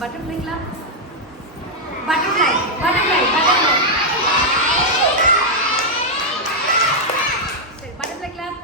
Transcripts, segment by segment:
butterfly clap. Butterfly, butterfly, butterfly. சரி, butterfly clap.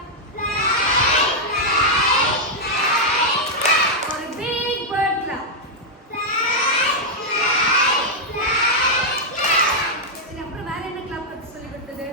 ஒரு big bird clap. சரி, அப்புறம் வேற என்ன clap பத்தி சொல்லி கொடுத்தது?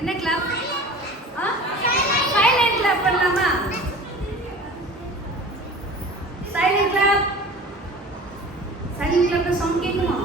என்ன clap? Silent clap பண்ணலாமா? Silent clap. Silent clap का sound கேக்குமா?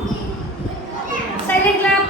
Silent clap.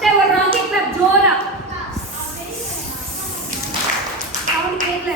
Say ஒரு rocket clap ஜோரா. Sound கேக்கல.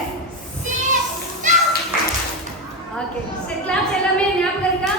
Okay. சரி claps எல்லாமே ஞாபகம் இருக்கா?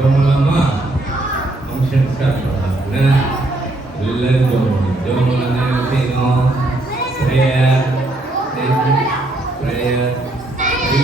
Lama-lama function start na learn dong lana tengok prayer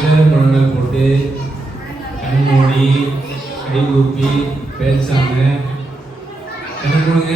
learn orang போட்டு கண் மூடி கை கூப்பி பேசாம கணக்குங்க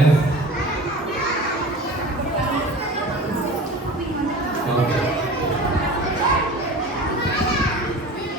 எஸ்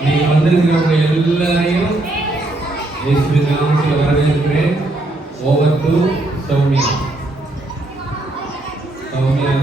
நீங்க வந்திருக்கிறவங்க எல்லாரையும் இயேசுவின் நாமத்தில் வரவேற்கிறேன். Over to Soumya. சௌமியா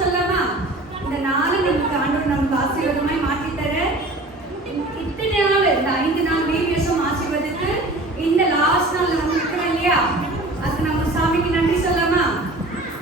சொல்லலாமா? இந்த நாளை நமக்கு ஆண்டவர் நமக்கு ஆசீர்வாதமாய் மாற்றி தர இத்தனை நாள் இந்த 5 நாள் வீடியோஸும் ஆசீர்வதித்து இந்த லாஸ்ட் நாள் நம்ம இருக்கிறோம் இல்லையா, அதுக்கு நம்ம சாமிக்கு நன்றி சொல்லலாமா?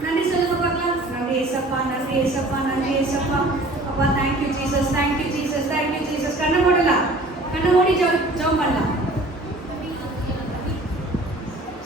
நன்றி சொல்லுங்க பார்க்கலாம். நன்றி ஏசப்பா, நன்றி ஏசப்பா, நன்றி ஏசப்பா. அப்பா thank you Jesus, thank you Jesus, thank you Jesus. கண்ணை மூடலாம், கண்ணை மூடி ஜெபம் பண்ணலாம்.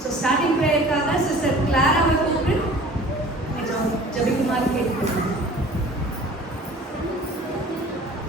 ஸோ ஸ்டார்டிங் ப்ரேயருக்காக சிஸ்டர் கிளாராவை கூப்பிட்டு ஜெபிக்குமாறு கேட்கிறேன்.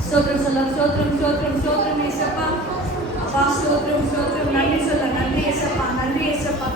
ஸ்தோத்திரம் சொல்ல, ஸ்தோத்திரம் ஸ்தோத்திரம் ஸ்தோத்திரம் ஏசப்பா. அப்பா ஸ்தோத்திரம் ஸ்தோத்திரம், நன்றி சொல்ல, நன்றி ஏசப்பா, நன்றி ஏசப்பா.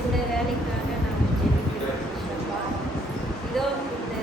இந்த வேலைக்காக நாம் ஜெபிக்கிறோம். இதோ இந்த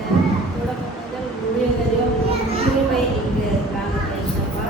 தொடக்கம் முதல் ஊழியர்களையும் கிருபை இங்கே இருக்காங்க ஏசப்பா.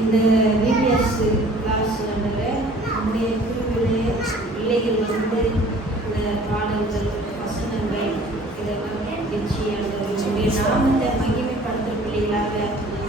இந்த பிபிஎஸ் கிளாஸ் நம்முடைய கிருபையிலே பிள்ளைகள் வந்து இந்த பாடல்கள் வசனங்கள் இதெல்லாம் நிச்சயங்களுடைய நாமத்தை மகிமைப்படுத்துகிற பிள்ளைகளாக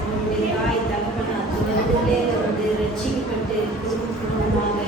நம்முடைய தாய் தகப்பன் அதுவதிலே வந்து ரட்சிக்கப்பட்டு குடும்பமாக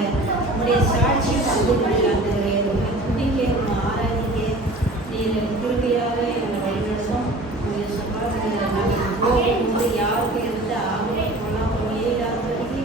நம்முடைய சாட்சி பகுதிகள் அந்த துதிக்க ஆராதிக்க நீர் கிருபையாக எங்களை வழிநடத்தும். போகும்போது யாருக்கு எந்த ஆகணும் கொள்ளாமல் நேரிடாதபடிக்கு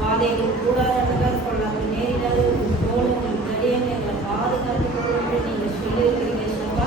வாதைகள் கூடாதவர்கள் கொள்ளாமல் நேரிடாத போலும் தடியங்க எங்களை பாதுகாத்து கொள்ளும் நீங்கள் சொல்லியிருக்கிறீங்க சப்பா.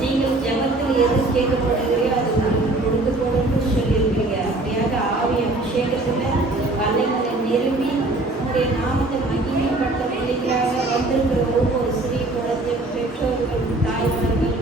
நீங்கள் ஜெபத்தில் எது கேட்கப்படுகிறீர்களோ அது உங்களுக்கு கொடுத்து போடும் சொல்லியிருக்கிறீங்க. அப்படியாக ஆவி அபிஷேகத்தில் வல்லைங்களை நிரம்பி உங்களுடைய நாமத்தை மகிமைப்படுத்த பிள்ளைகளாக வந்திருக்கிற ஒவ்வொரு சிறிய குழந்தையும் பெற்றோர்கள் தாய்மார்கள்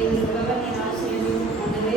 எங்களுக்காக நீர் ஆசீர்வதியும். ஆகவே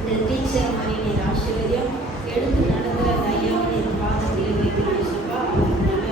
இந்த டீச்சர் மாதிரி நீர் ஆசீர்வதியும். எடுத்து நடக்கிற அந்த ஐயாவை நீர் பாதத்தில் வைக்கிறோம் சப்பா. அவருக்கு நல்ல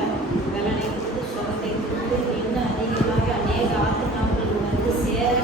பலனை கொடுத்து சுகத்தை கொடுத்து இன்னும் அதிகமாக அநேக ஆத்மாக்கள் வந்து சேர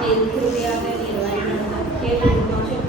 நீர் கிருபையாக நீர் வழிநடத்தும். கேட்டு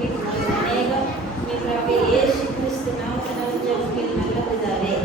கேட்கணும் அநேகம் மீதாக இயேசு கிறிஸ்து நாமத்தினால் ஜெபத்தில் நல்லதுதாவே.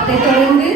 அதை தொடர்ந்து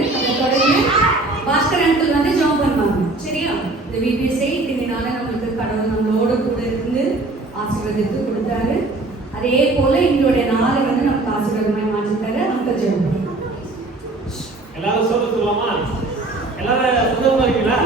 பாஸ்கர் அங்கிள் வந்து ஜாப் பண்ணுவாங்க. சரியா? இந்த வீடியோஸை இத்தனை நம்மளுக்கு கடவுள் நம்மளோட கூட இருந்து ஆசீர்வதித்து கொடுத்தாரு. அதே போல எங்களுடைய நாளை வந்து நமக்கு ஆசீர்வாதமாய் மாற்றித்தாரு. அங்கிள் ஜெபம் பண்ணுவோம். எல்லாரும் சொல்ல சொல்லலாமா? எல்லாரும் சுத்தமா இருக்கீங்களா?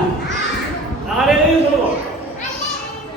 ஹalleluya சொல்லுவோம்.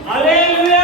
ஹalleluya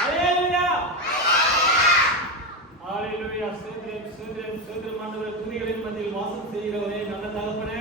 ஹalleluya ஹalleluya. ஸ்தோத்திரம் ஸ்தோத்திரம் ஸ்தோத்திரம். ஆண்டவரே, துதிகளின் மத்தியில் வாசம் செய்கிறவரே, நல்ல தகப்பனே,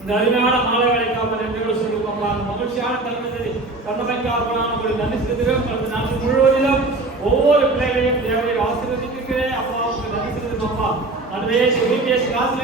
இந்த அருமையான மாலை வேலைக்காக நன்றியோடு சொல்லுவோம். மகிழ்ச்சியான தருணத்தில் தன்னமைக்காக உங்களுக்கு நன்றி செலுத்துகிறோம். கடந்த நாட்கள் முழுவதிலும் ஒவ்வொரு பிள்ளைகளையும் தேவையை ஆசீர்வதிக்கிறேன். அப்பாவுக்கு நன்றி செலுத்தும். அப்பா அதுவே பிபிஎஸ் கிளாஸ்ல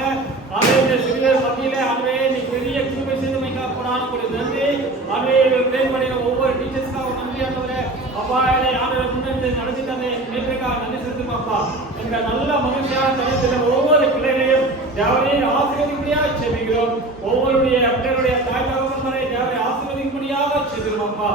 ஆண்டவரே இந்த சிறுவர் மத்தியிலே ஆண்டவரே நீ பெரிய கிருபை செய்தமைக்கா போனாலும் கூட நன்றி. ஆண்டவரே ட்ரெயின் பண்ணின ஒவ்வொரு டீச்சர்ஸ்க்காக நன்றி ஆண்டவரே. அப்பா ஆண்டவரே முன்னெடுத்து நடத்தி தந்தை நேற்றுக்காக நன்றி செலுத்தும் அப்பா. இந்த நல்ல மனுஷியான தனித்தில் ஒவ்வொரு பிள்ளைகளையும் தேவரே ஆசீர்வதிக்கும்படியாக செய்கிறோம். ஒவ்வொருடைய பிள்ளைகளுடைய தாய் தகவல்களை தேவரை ஆசீர்வதிக்கும்படியாக செய்கிறோம் அப்பா.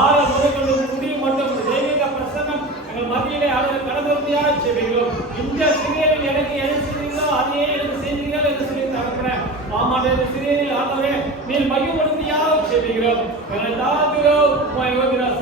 ஆறு முதல் முடிவு மட்டும் தெய்வீக பிரசன்னம் எங்கள் மத்தியிலே அவர்கள் கடந்துபடியாக செய்கிறோம். இந்த சிறியரில் எனக்கு எதை செய்தீர்களோ அதையே எனக்கு செய்தீர்கள் என்று சொல்லி தரப்பேன். ஆமாம் இந்த சிறியரில் ஆண்டவரே நீர் மகிழ்வுபடுத்தியாக செய்கிறோம். எங்களை தாழ்கிறோம்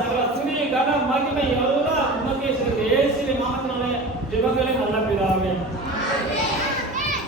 சகல துணி கன மகிமை எல்லாம் உமக்கே செலுத்தி இயேசுவின் நாமத்தினாலே ஜெபங்களை நல்ல பிதாவே.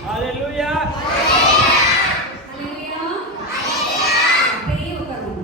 ஹalleluya. Hallelujah. அப்படியே உட்காருங்க.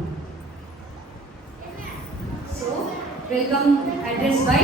So, welcome addressed by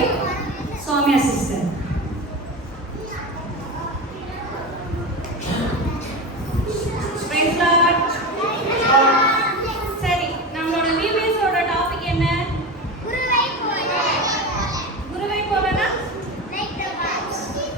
Soumya sister. Praise Lord. சரி, நம்மளோட VBS ஓட டாபிக் என்ன? குருவை போலனா?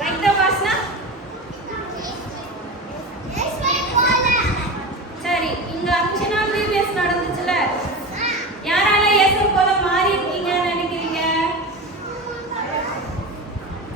Like the boss-னா? சரி, இங்க 5 நாள் VBS நடந்துச்சுல? யாரால இயேசு போல மாறி இருக்கீங்கன்னு நினைக்கிறீங்க?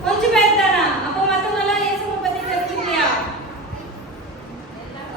கொஞ்சம் பேர் தானா? அப்போ மத்தவங்க எல்லாம் இயேசுவை பத்தி தெரிஞ்சுக்கலையா?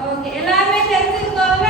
ஓகே, எல்லாருமே தெரிஞ்சுக்கோங்க.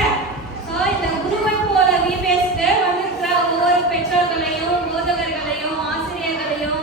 சோ இந்த குருவை போல VBSக்கு வந்திருக்கிற ஒவ்வொரு பெற்றோர்களையும் போதகர்களையும் ஆசிரியர்களையும்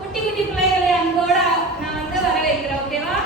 குட்டி குட்டி பிள்ளைகளை அன்போட நான் வந்து வரவேற்கிறேன். ஓகேவா?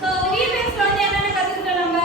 சோ VBSல வந்து என்னென்ன கத்துக்கிட்டோம் நம்ம?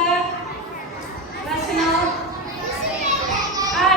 வசனம்,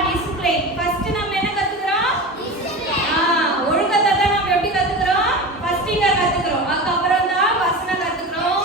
டிசிப்ளின். ஃபர்ஸ்ட் நம்ம என்ன கத்துக்கிறோம்? ஒழுக்கத்தை தான் நம்ம எப்படி கத்துக்கிறோம்? ஃபர்ஸ்ட் இங்க கத்துக்கிறோம். அதுக்கப்புறம் தான் வசனம் கத்துக்கிறோம்.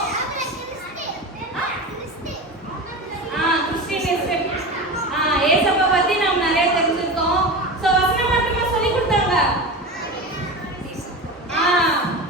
கிறிஸ்டியன் ஏசப்பா பத்தி நம்ம நிறைய தெரிஞ்சிருக்கோம். சோ வசனம் மட்டுமே சொல்லி கொடுத்தாங்க.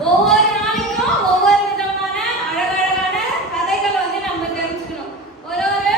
ஒவ்வொரு நாளைக்கும் ஒவ்வொரு விதமான அழகழகான கதைகள் வந்து நம்ம தெரிஞ்சுக்கணும். ஒரு ஒரு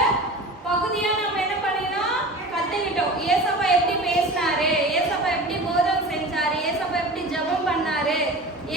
பகுதியா நம்ம என்ன பண்ணினோம்? கத்துக்கிட்டோம். ஏசப்பா எப்படி பேசினாரு, ஏசப்பா எப்படி போதகம் செஞ்சாரு, ஏசப்பா எப்படி ஜெபம் பண்ணாரு,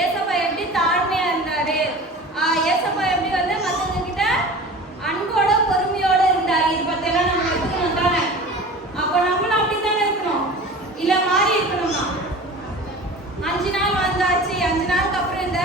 ஏசப்பா எப்படி தாழ்மையா இருந்தாரு, ஏசப்பா எப்படி வந்து மத்தவங்க கிட்ட அன்போட பொறுமையோட இருந்தாரு. இது பத்தியெல்லாம் நம்ம கத்துக்கணும் தானே? அப்போ நம்மளும் அப்படித்தானே இருக்கணும், இல்ல மாறி இருக்கணுமா? 5 நாள் வந்தாச்சு. 5 நாளுக்கு அப்புறம் இந்த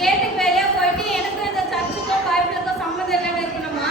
கேட்டுக்கு வெளியே போயிட்டு எனக்கு இந்த சர்ச்சுக்கும் பைபிளுக்கும் சம்மந்தம் இல்லைன்னு இருக்கணுமா?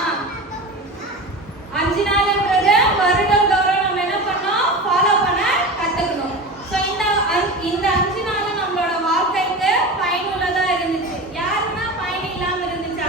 5 நாள்ன்றது வருடம் தோறும் நம்ம என்ன பண்ணோம்? ஃபாலோ பண்ண கத்துக்கணும். ஸோ இந்த 5 நாள் நம்மளோட வாழ்க்கைக்கு பயனுள்ளதா இருந்துச்சு. யாருன்னா பயன் இல்லாம இருந்துச்சு?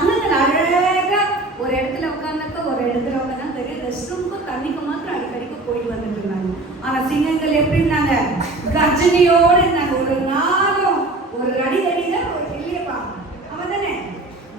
தங்கங்கள் அழகா ஒரு இடத்துல உட்காந்துக்க ஒரு இடத்துல உட்காந்தா தெரியும். ரெஸ்ட் ரூமுக்கும் தண்ணிக்கு மாத்திரம் அடிக்கடிக்கு போயிட்டு வந்துட்டு இருந்தாங்க. ஆனா சிங்கங்கள் எப்படி இருந்தாங்க? கர்ஜனையோடு இருந்தாங்க. ஒரு நாளும் ஒரு அடிதடியில ஒரு இல்லையப்பா அவன் தானே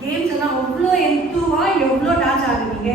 கேம்ஸ் எல்லாம் அவ்வளோ எந்துவா எவ்வளோ டான்ஸ் ஆடுவீங்க,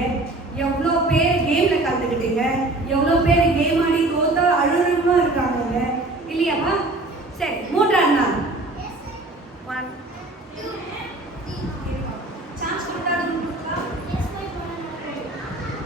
எவ்வளோ பேர் கேம்ல கலந்துக்கிட்டீங்க, எவ்வளோ பேர் கேம் ஆடி தோத்தா அழுறவங்களும் இருக்காங்க இல்லையாப்பா? சரி, மூன்றாவது நாள் சான்ஸ் கொடுத்தாரு.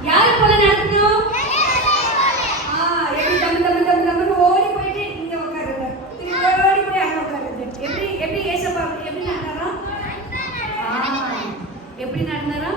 யாரு போல நடத்தணும்? எப்படி தம்பி தம்பி தம்பி தம்பி ஓடி போயிட்டு இங்க உட்காருங்க, திரும்பி ஓடி போய் அங்க உட்காருங்க. எப்படி எப்படி ஏசப்பா எப்படி நடந்தாரா? எப்படி நடந்தாரா?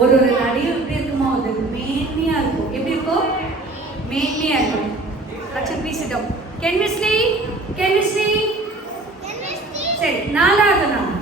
ஒரு ஒரு நடிகை எப்படி இருக்குமோ அது மேன்மையா இருக்கும். எப்படி இருக்கும்? மேன்மையா இருக்கும். அச்சா பேசிட்டோம். Can we sleep? Can we sleep? சரி, நாலாவது நாள்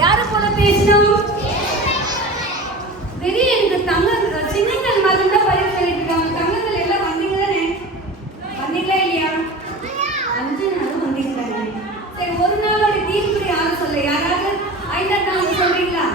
யாரு போல பேசணும்? வெறி எனக்கு தங்க சிங்கங்கள் மாதிரி தான் பயிர் சொல்லிட்டு இருக்காங்க. தங்கங்கள் எல்லாம் வந்தீங்க தானே? வந்தீங்களா இல்லையா? 5 நாளும் வந்தீங்க. சரி, ஒரு நாளோட தீர்ப்பு யாரும் சொல்ல, யாராவது 5ஆம் நாள் சொல்றீங்களா?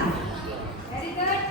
Very good.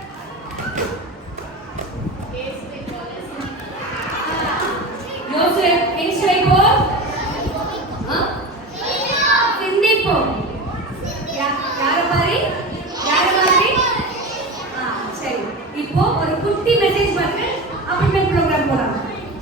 யோசேப் இயேசுவை போல் சிந்திப்போம். யார மாதிரி? சரி, இப்போ ஒரு குட்டி மெசேஜ் பார்த்து அப்புறமே ப்ரோக்ராம் போலாம்.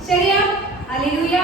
சரியா? அல்லேலூயா.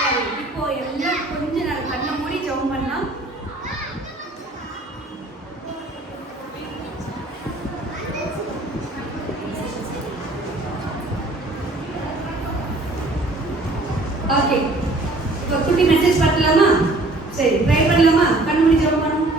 சரி, இப்போ எல்லாம் கொஞ்ச நேரம் கண்ணை மூடி ஜெபம் பண்ணலாம். ஓகே, இப்போ குட்டி மெசேஜ் பார்க்கலாமா? சரி, ட்ரை பண்ணலாமா? கண்ணு மூடி ஜெபம் பண்ணுவோம்.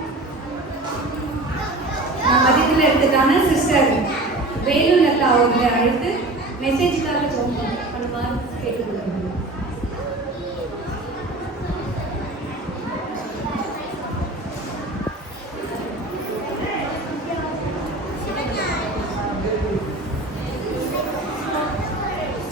நான் மதியத்தில் எடுத்துட்டான சிஸ்டர் வேலுலதா அவர்களை அழைத்து மெசேஜுக்காக ஜெபம் பண்ணுவார் கேட்டுக்கொள்ளுங்க.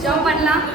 ஜெபம் பண்ணலாம்.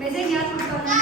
மெசேஜ் யார் கொடுத்தாங்க?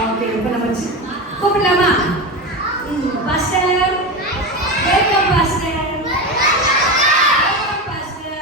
ஓகே, இப்போ நம்ம கூப்பிடலாமா? Pastor, welcome pastor. பாஸ்டர்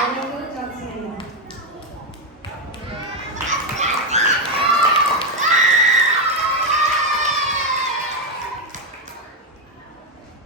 அவ்வளோ சான்ஸ் இல்லை.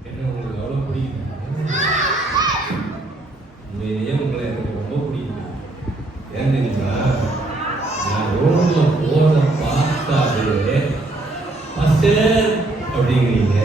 என்ன உங்களுக்கு எவ்வளோ பிடிக்கும்? உண்மையிலேயே உங்களை எனக்கு ரொம்ப பிடிக்கும். ஏன் தெரியுமா? நான் ரோட்ல போன பார்த்தாலே பாஸ்டர் அப்படிங்கிறீங்க,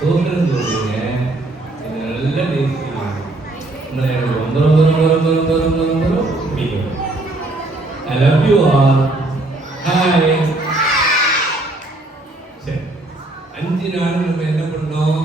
சோத்திரம் சொல்றீங்க, என்னை நல்லா நேசிக்கிறீங்க. உங்களை எனக்கு ரொம்ப ரொம்ப ரொம்ப ரொம்ப ரொம்ப ரொம்ப ரொம்ப ரொம்ப பிடிக்கும். I love you all. Hi. சரி, 5 நாள் நம்ம என்ன பண்ணோம்?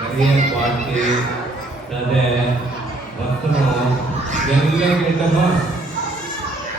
நிறைய பாட்டு, கதை, வசனம் எல்லாம் கேட்டோமா?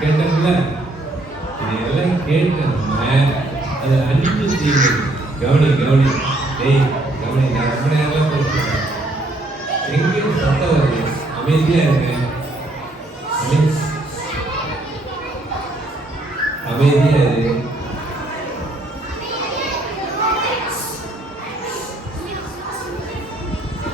கேட்டோம்ல? இதெல்லாம் கேட்ட நம்ம அதை அழித்து செய்யணும். கவனி கவனி, டேய் கவனி, நான் ரொம்ப நேரம் பேசுகிறேன். எங்கேயும் சத்தம் வருது, அமைதியாக இருங்க. அமைதியாக இரு.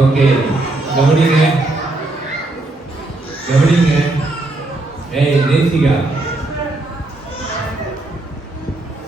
ஓகே, கவனிங்க கவனிங்க. ஏய் தேசிகா,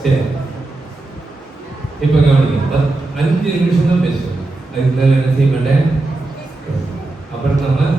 சரி இப்ப கவனிங்க. 5 நிமிஷம் தான் பேசுவோம், அதுக்கு மேல என்ன செய்ய மாட்டேன். அப்புறம் நம்ம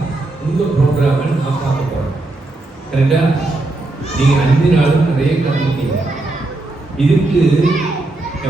உங்க ப்ரோக்ராமை நான் பார்க்க போறோம். கரெக்டா? நீங்க 5 நாளும் நிறைய கற்றுக்கிட்டீங்க. இதுக்கு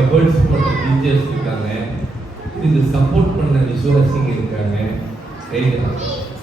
எஃபர்ட்ஸ் போட்ட டீச்சர்ஸ் இருக்காங்க, இதுக்கு சப்போர்ட் பண்ண விசுவாசிங்க இருக்காங்க. ரைட்டா?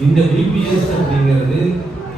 இந்த பிபிஎஸ் அப்படிங்கிறது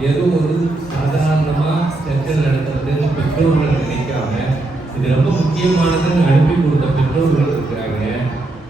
ஏதோ ஒரு சாதாரணமாக செட்டில் நடத்துறதுன்னு பெற்றோர்கள் நினைக்காம இது ரொம்ப முக்கியமானதுன்னு அனுப்பி கொடுத்த பெற்றோர்கள் இருக்கிறாங்க.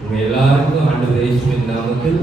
உங்கள் எல்லாருக்கும் ஆண்டவர் இயேசுவின் நாமத்தில்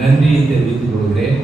நன்றியை தெரிவித்துக் கொள்கிறேன்.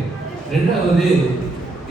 2வது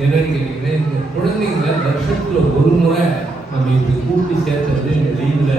என்னன்னு கேட்டீங்கன்னா, இந்த குழந்தைங்களை வருஷத்துல ஒரு முறை நம்ம இப்படி கூட்டி சேர்த்துறது இந்த லீவில்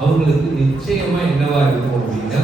அவங்களுக்கு நிச்சயமா என்னவா இருக்கும் அப்படின்னா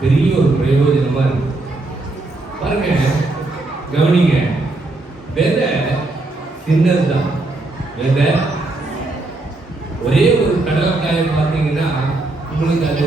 பெரிய ஒரு பிரயோஜனமா இருக்கும். பாருங்க, கவனிங்க. விதை சின்னதுதான். விதை ஒரே ஒரு கடலைக்காயை பார்த்தீங்கன்னா உங்களுக்கு அது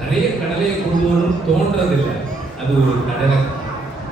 நிறைய கடலையை கொண்டு வரணும்னு தோன்றதில்லை. அது ஒரு கடலை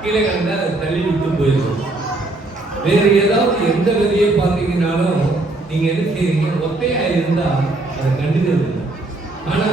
கீழே கலந்தா அதை தள்ளி விட்டு போயிடும். வேறு ஏதாவது எந்த விதையை பார்த்தீங்கன்னாலும் நீங்க என்ன செய்றீங்க, ஒத்தையா இருந்தா அதை கண்டுக்கிறது இல்லை. ஆனா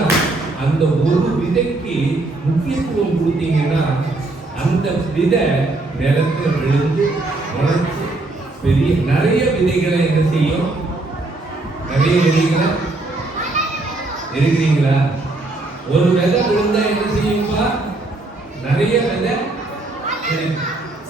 அந்த ஒரு விதைக்கு முக்கியத்துவம் கொடுத்தீங்கன்னா அந்த விதை நிலத்தில் விழுந்து முளைச்சு பெரிய நிறைய விதைகளை என்ன செய்யும். நிறைய விதைகளை இருக்கிறீங்களா? ஒரு விதை விழுந்தா என்ன செய்யும்பா? நிறைய விதை,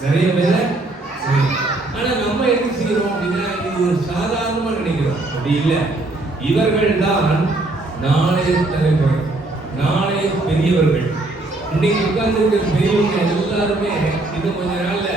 நிறைய விதை. ஆனா நம்ம என்ன செய்யறோம் அப்படின்னா இது ஒரு சாதாரணமா நினைக்கிறோம். அப்படி இல்லை. இவர்கள் தான் நாளைய தலைமுறை, நாளைய பெரியவர்கள். இன்னைக்கு உட்கார்ந்து பெரியவங்க எல்லாருமே இன்னும் கொஞ்ச நாள்ல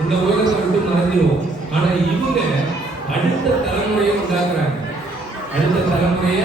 இந்த உலகத்தை விட்டு மறைஞ்சிருவோம். ஆனா இவங்க அடுத்த தலைமுறையை உண்டாக்குறாங்க. அடுத்த தலைமுறைய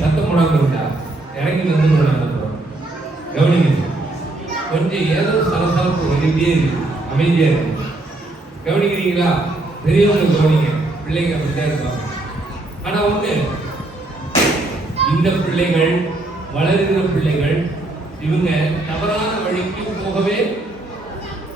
சத்தம் போடாம விட்டா இறங்கி வந்து கவனிங்க. கொஞ்சம் ஏதோ சலசலப்பு வந்துட்டே இருக்கு, அமைதியா இருக்கு. கவனிக்கிறீங்களா? பெரியவங்க கவனிங்க, பிள்ளைங்க அப்படிதான் இருப்பாங்க. ஆனா ஒண்ணு, இந்த பிள்ளைகள் வளர்கிற பிள்ளைகள் இவங்க தவறான வழிக்கு போகவே,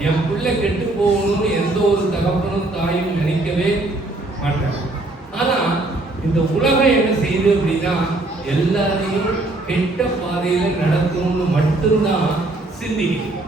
என் பிள்ளை கெட்டு போகணும்னு எந்த ஒரு தகப்பனும் தாயும் நினைக்கவே மாட்டாங்க. ஆனா இந்த உலகம் என்ன செய்யுது அப்படின்னா எல்லாரையும் கெட்ட பாதையில நடத்தணும்னு மட்டும்தான் சிந்திக்கும்.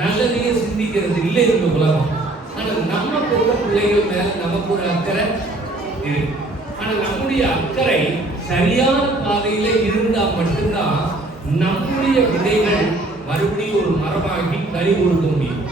நல்லதையே சிந்திக்கிறது இல்லை இந்த உலகம். ஆனா நம்ம போகிற பிள்ளைகள் மேல நமக்கு ஒரு அக்கறை இருக்கு. ஆனா நம்முடைய அக்கறை சரியான பாதையில இருந்தா மட்டும்தான் நம்முடைய விதைகள் மறுபடியும் ஒரு மரமாகி கனி கொடுக்க முடியும்.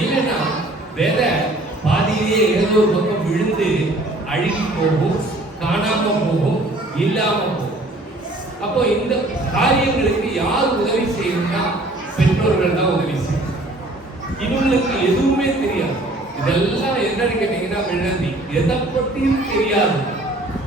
இல்லைன்னா விதை பாதியிலேயே ஏதோ ஒரு பக்கம் விழுந்து அழுகி போகும், காணாம போகும், இல்லாம போகும். அப்போ இந்த காரியங்களுக்கு யார் உதவி செய்யணும்னா பெற்றோர்கள் தான் உதவி செய்யணும். இவங்களுக்கு எதுவுமே தெரியாது. இதெல்லாம் என்னன்னு கேட்டீங்கன்னா விழந்தி, எதை பற்றியும் தெரியாது,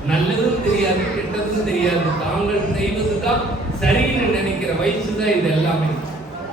நல்லதும் தெரியாது, கெட்டதும் தெரியாது. தாங்கள் செய்வதுதான் சரின்னு நினைக்கிற வயசு தான் இது எல்லாமே.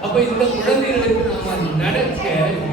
அப்ப இந்த குழந்தைகளுக்கு நம்ம நடக்க,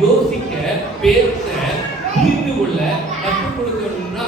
யோசிக்க, பேச, புரிந்து கொள்ள கற்றுக் கொடுக்கணும்னா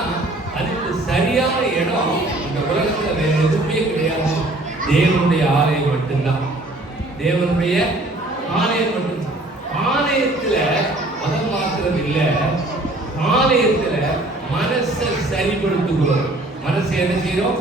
அதுக்கு சரியான இடம் இந்த உலகத்துல வேற எதுவுமே கிடையாது. தேவனுடைய ஆலயம் மட்டும்தான். தேவனுடைய ஆலயம் மட்டும்தான். ஆலயத்துல மதம் மாற்றுறது இல்லை. ஆலயத்துல மனசை சரிபடுத்துகிறோம். மனசை என்ன செய்யறோம்?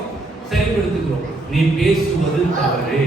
சரிபடுத்துகிறோம். நீ பேசுவது தவறு,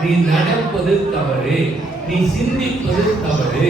நீ நடப்பது தவறு, நீ சிந்திப்பது தவறு,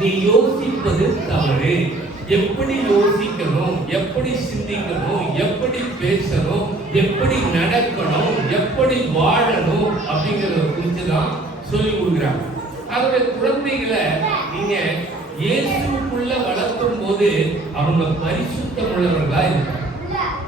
நீ யோசிப்பது தவறு. எப்படி யோசிக்கணும், எப்படி சிந்திக்கணும், எப்படி பேசணும், எப்படி நடக்கணும், எப்படி வாழணும் அப்படிங்கறத குறித்துதான் சொல்லி கொடுக்குறாங்க. ஆகவே குழந்தைகளை நீங்க இயேசுக்குள்ள வளர்க்கும் போது அவங்க பரிசுத்தம் உள்ளவர்களா இருப்பாங்க.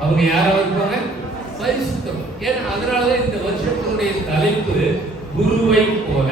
அவங்க யாராவது இருப்பாங்க? பரிசுத்தம். ஏன்னா அதனாலதான் இந்த வருஷத்தினுடைய தலைப்பு குருவை போல.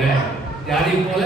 யாரை போல?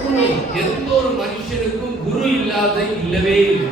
குரு. எந்த ஒரு மனுஷனுக்கும் குரு இல்லாத இல்லவே இல்லை.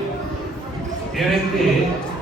எனக்கு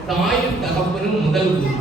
தாயும் தகப்பனும் முதல் குரு.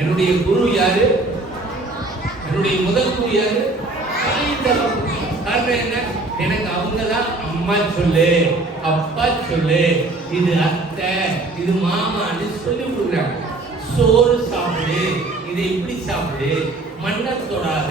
என்னுடைய குரு யாரு? என்னுடைய முதல் குரு யாரு? தாயும் தகப்பன். காரணம் என்ன? எனக்கு அவங்கதான் அம்மா சொல்லு, அப்பா சொல்லு, இது அத்தை, இது மாமான்னு சொல்லி கொடுக்குறாங்க. சோறு சாப்பிடு, இதை இப்படி சாப்பிடு, மண்ணை தொடாத,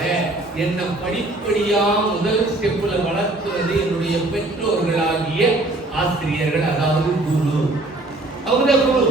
என்னை படிப்படியா முதல் ஸ்டெப்ல வளர்த்துறது என்னுடைய பெற்றோர்களாகிய ஆசிரியர்கள், அதாவது குரு. அவங்க குரு.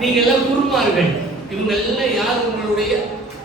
நீங்க எல்லாம் குருமார்கள். இவங்க எல்லாம் யார்? உங்களுடைய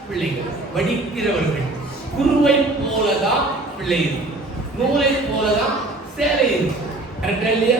பிள்ளைகள், படிக்கிறவர்கள். குருவை போலதான் பிள்ளைகள், நூலை போலதான் சேலை. கரெக்டா இல்லையா?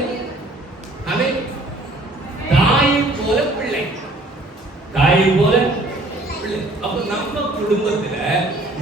அவன் தாயை போல பிள்ளை, தாயை போல பிள்ளை. அப்ப நம்ம குடும்பத்துல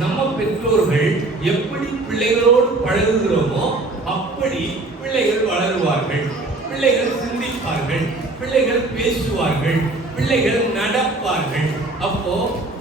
நம்ம பெற்றோர்கள் எப்படி பிள்ளைகளோடு பழகுகிறோமோ அப்படி பிள்ளைகள் வளருவார்கள், பிள்ளைகள் சிந்திப்பார்கள், பிள்ளைகள் பேசுவார்கள், பிள்ளைகள் நடப்பார்கள். அப்போ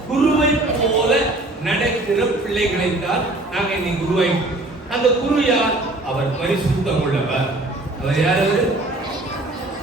குருவை போல நடக்கிற பிள்ளைகளை தான் நாங்க இன்னைக்கு குருவை. அந்த குரு யார்? அவர் பரிசுத்தம் உள்ளவர். அவர் யாரு?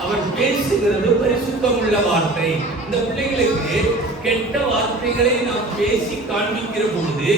அவர் பேசுகிறது பரிசுத்தம் உள்ள வார்த்தை. இந்த பிள்ளைகளுக்கு கெட்ட வார்த்தைகளை நாம் பேசி காண்பிக்கிற பொழுது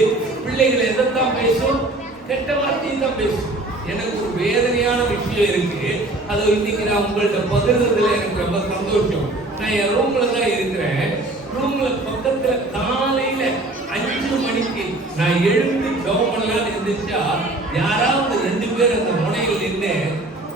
பிள்ளைகள் எதைத்தான் பேசும்? கெட்ட வார்த்தையை தான் பேசும். எனக்கு ஒரு வேதனையான விஷயம் இருக்கு, அதை இன்னைக்கு நான் உங்கள்ட்ட பகிர்றதுல எனக்கு ரொம்ப சந்தோஷம். நான் என் ரூம்ல தான் இருக்கிறேன். ரூம்ல பக்கத்துல காலையில 5 மணிக்கு நான் எழுந்து ஜெபம் பண்ணலாம்னு இருந்துச்சா யாராவது 2 பேர் அந்த முனையில் நின்று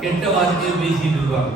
கெட்ட வார்த்தையை பேசிட்டு இருப்பாங்க.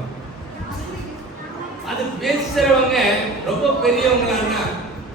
அது பேசுறவங்க ரொம்ப பெரியவங்களான்னா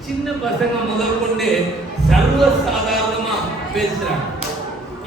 சின்ன பசங்க முதல் கொண்டு சர்வ சாதாரணமா பேசுறாங்க.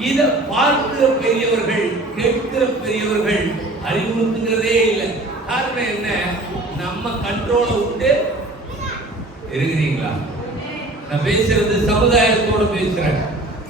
இத பார்க்கிற பெரியவர்கள், கேட்கிற பெரியவர்கள் அறிவுறுத்துகிறதே இல்லை. காரணம் என்ன? நம்ம கண்ட்ரோல விட்டு இருக்கிறீங்களா? நான் பேசுறது சமுதாயத்தோட பேசுறேன்.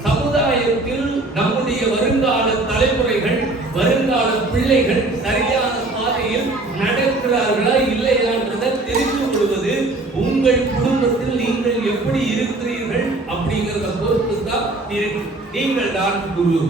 சமுதாயத்தில் நம்முடைய வருங்கால தலைமுறைகள், வருங்கால பிள்ளைகள் சரியான பாதையில் நடக்கிறார்களா இல்லையான்றதை தெரிந்து கொள்வது உங்கள் குடும்பத்தில் நீங்கள் எப்படி இருக்கிறீர்கள் அப்படிங்கிறத பொறுத்து தான் இருக்கு. நீங்கள் தான் குரு.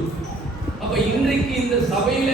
அப்ப இன்றைக்கு இந்த சபையில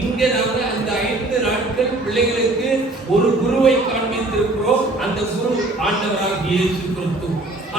இங்க நாங்க அந்த 5 நாட்கள் பிள்ளைகளுக்கு ஒரு குருவை காண்பித்திருக்கிறோம். அந்த குரு ஆண்டவராகிய இயேசு கிறிஸ்து.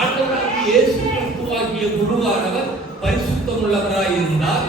ஆண்டவராகிய இயேசு கிறிஸ்துவாகிய குருவானவர் பரிசுத்தம் உள்ளவராய் இருந்தார்,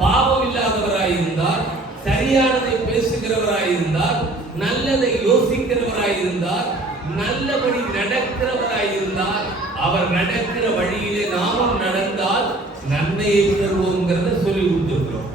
பாவம் இல்லாதவராய் இருந்தார், சரியானதை பேசுகிறவராய் இருந்தார், நல்லதை யோசிக்கிறவராய் இருந்தார், நல்லபடி நடக்கிறவராய் இருந்தார். அவர் நடக்கிற வழியிலே நாமும் நடந்தால் நன்மையை பெறுவோங்கிறத சொல்லி கொடுத்திருக்கிறோம்.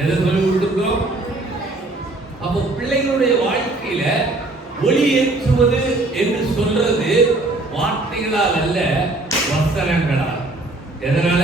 எதை சொல்லி கொடுத்திருக்கிறோம்? அப்போ பிள்ளைகளுடைய வாழ்க்கையில ஒளி ஏற்றுவது என்று சொல்றது வார்த்தைகளால் அல்ல, வசனங்களால். எதனால?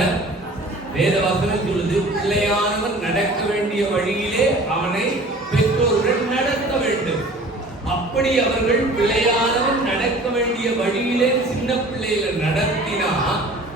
வேத வசனம் சொல்லுது, பிள்ளையானவன் நடக்க வேண்டிய வழியிலே அவனை பெற்றோர்கள் நடத்த வேண்டும். அப்படி அவர்கள் பிள்ளையானவன் நடக்க வேண்டிய வழியிலே சின்ன பிள்ளைகளை நடத்தினா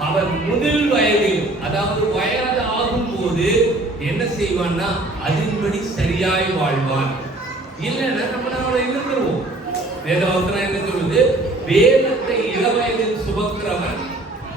அவன் முதல் வயதில், அதாவது வயது ஆகும் போது என்ன செய்வான்னா அதன்படி சரியாய் வாழ்வான். இல்லைன்னா நம்ம அவனை இருந்துருவோம். வேதவசனம் என்ன சொல்லுது? வேதத்தை இளவயதில் சுமக்கிறவன்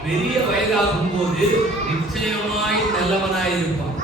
பெரிய வயதாகும் போது நிச்சயமாய் நல்லவனாய் இருப்பான்.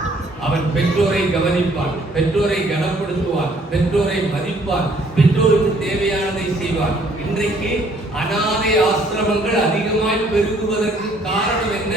அவன் பெற்றோரை கவனிப்பான், பெற்றோரை கனப்படுத்துவான், பெற்றோரை மதிப்பான், பெற்றோருக்கு தேவையானதை செய்வான். இன்றைக்கு அனாதை ஆசிரமங்கள் அதிகமாய் பெருகுவதற்கு காரணம் என்ன?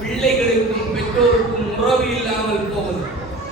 பிள்ளைகளுக்கும் பெற்றோருக்கும் உறவு இல்லாமல் போவது,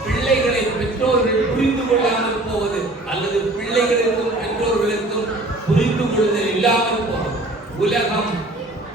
பிள்ளைகளை பெற்றோர்கள் புரிந்து கொள்ளாமல் போவது, அல்லது பிள்ளைகளுக்கும் பெற்றோர்களுக்கும் புரிந்து கொள்ளுதல் இல்லாமல் போவது. உலகம்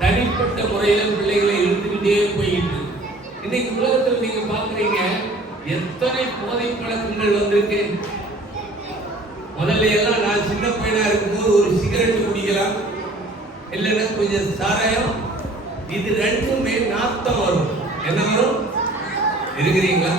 தனிப்பட்ட முறையில பிள்ளைகளை இழுத்துக்கிட்டே போயிட்டு இன்னைக்கு உலகத்தில் நீங்க பாக்குறீங்க எத்தனை போதை பழக்கங்கள் வந்திருக்கு. முதல்ல எல்லாம் நான் சின்ன பையனா இருக்கும்போது ஒரு சிகரெட் குடிக்கலாம், இல்லைன்னா கொஞ்சம் சாராயம், இது ரெண்டுமே நாத்தம் வரும். என்ன வரும்? இருக்கிறீங்களா?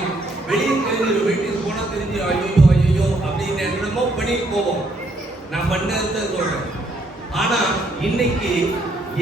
வெளியே தெரிஞ்சு வீட்டுக்கு போனா தெரிஞ்சு ஐயோ ஐயோ அப்படின்னு என்னமோ பண்ணிட்டு போவோம். நான் பண்ணதை சொல்றேன். ஆனா இன்னைக்கு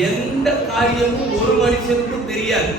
எந்த காரியமும் ஒரு மனுஷனுக்கும் தெரியாது.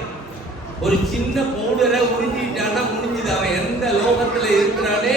ஒரு சின்ன பவுடரை உறிஞ்சிட்டானா முடிஞ்சது, அவன் எந்த லோகத்துல இருக்கிறானே.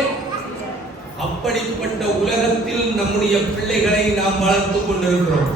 அப்படிப்பட்ட உலகத்தில் நம்முடைய பிள்ளைகளை நாம் வளர்த்து கொண்டிருக்கிறோம்.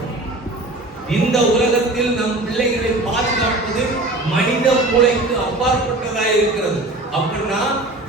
இந்த உலகத்தில் நம் பிள்ளைகளை பாதுகாப்பது மனித மூளைக்கு அப்பாற்பட்டதாக இருக்கிறது. அப்படின்னா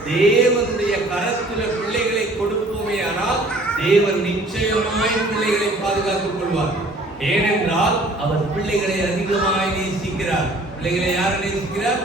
தேவனுடைய கரத்துல பிள்ளைகளை கொடுப்போமே ஆனால் தேவன் நிச்சயமாய் பிள்ளைகளை பாதுகாத்துக் கொள்வார். ஏனென்றால் அவர் பிள்ளைகளை அதிகமாய் நேசிக்கிறார். பிள்ளைகளை யாரை நேசிக்கிறார்?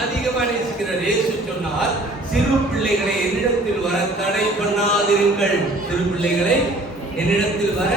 அதிகமாக நேசிக்கிறார். இயேசு சொன்னார், சிறு பிள்ளைகளை என்னிடத்தில் வர தடை பண்ணாதிருங்கள். சிறு பிள்ளைகளை என்னிடத்தில் வர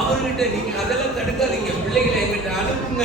அவர்கிட்ட நீங்க அதெல்லாம் தடுக்காதீங்க, பிள்ளைகளை எங்கிட்ட அனுப்புங்க.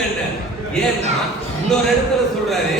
ஏன்னா இன்னொரு இடத்துல சொல்றாரு,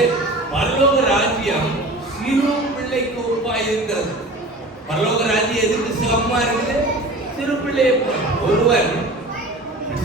பரலோக ராஜ்யம் சிறு பிள்ளைக்கு ஒப்பாய் இருக்கிறது. பரலோக ராஜ்யம் எதுக்கு சமமா இருக்குது? சிறு பிள்ளையை போல். ஒருவன்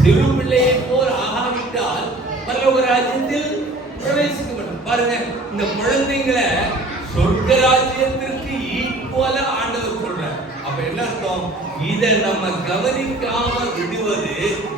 சிறு பிள்ளையை போல் ஆகாவிட்டால் பரலோக ராஜ்யத்தில் பிரவேசிக்க மாட்டான். பாருங்க, இந்த குழந்தைங்களை சொர்க்க ராஜ்யத்திற்கு ஈக்குவலா ஆண்டவர் சொல்றார். அப்ப என்ன அர்த்தம்? இதை நம்ம கவனிக்காம விடுவது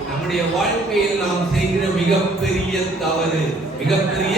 நம்முடைய வாழ்க்கையில் நாம் செய்கிற மிகப்பெரிய தவறு, மிகப்பெரிய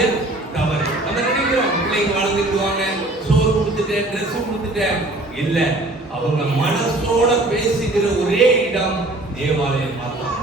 தவறு. நம்ம நினைக்கிறோம் பிள்ளைங்க வளர்ந்துக்குவாங்க, சோறு கொடுத்துட்டேன், ட்ரெஸ் கொடுத்துட்டேன். இல்ல, அவங்க மனசோட பேசுகிற ஒரே இடம் தேவாலயம் மாத்திரம்.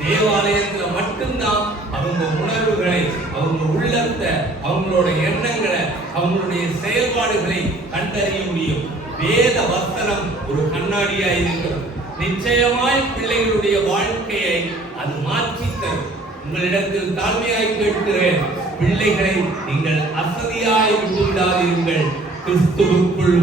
தேவாலயத்துல மட்டும்தான் அவங்க உணர்வுகளை, அவங்க உள்ளத்தை, அவங்களோட எண்ணங்களை, அவங்களுடைய செயல்பாடுகளை கண்டறிய முடியும். வேத வசனம் ஒரு கண்ணாடியா இருக்கிறது. நிச்சயமாய் பிள்ளைகளுடைய வாழ்க்கையை அது மாற்றி தரும். உங்களிடத்தில் தாழ்மையாய் கேட்கிறேன், பிள்ளைகளை நீங்கள் அசதியாய் விட்டு விடாதீர்கள். கிறிஸ்துவுக்குள்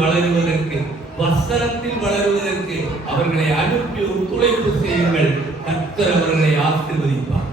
வளருவதற்கு, வசனத்தில் வளருவதற்கு அவர்களை அனுப்பி ஒத்துழைப்பு செய்யுங்கள். கர்த்தர் அவர்களை ஆசீர்வதிப்பார்.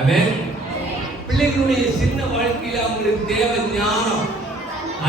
ஆமென். பிள்ளைகளுடைய சின்ன வாழ்க்கையில அவங்களுக்கு தேவை ஞானம்,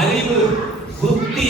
அறிவு, புத்தி,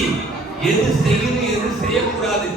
எது செய்யணும் எது செய்யக்கூடாது,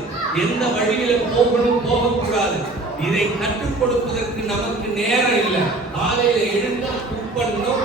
எந்த வழியில போகணும் போகக்கூடாது, இதை கற்றுக் கொடுப்பதற்கு நமக்கு நேரம் இல்லை. காலையில எழுந்தா குக் பண்ணணும்,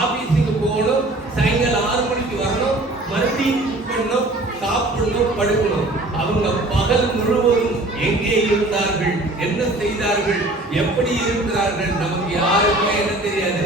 ஆபீஸுக்கு போகணும், சாயங்காலம் 6 மணிக்கு வரணும், மறுபடியும் குக் பண்ணணும், சாப்பிடணும், படுக்கணும். அவங்க பகல் முழுவதும் எங்கே இருந்தார்கள், என்ன செய்தார்கள், எப்படி இருக்கிறார்கள் நமக்கு யாருக்குமே என்ன தெரியாது.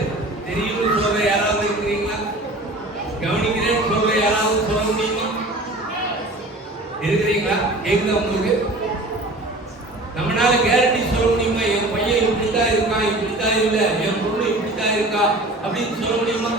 தெரியும் சொல்ற யாராவது இருக்கிறீங்களா? கவனிக்கிறேன் சொல்ற யாராவது சொல்ல முடியுமா? இருக்கிறீங்களா? கேக்குதா உங்களுக்கு? நம்மளால கேரண்டி சொல்ல முடியுமா? என் பையன் இப்படித்தான் இருக்கான், இப்படித்தான் இல்ல, என் பொண்ணு இப்படித்தான் இருக்கா அப்படின்னு சொல்ல முடியுமா?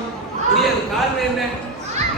முடியாது. காரணம் என்ன?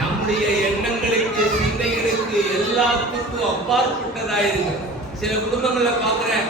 நம்முடைய எண்ணங்களுக்கு, சிந்தைகளுக்கு எல்லாத்துக்கும் அப்பாற்பட்டதா இருக்கு. சில குடும்பங்கள்ல பாக்குறேன்,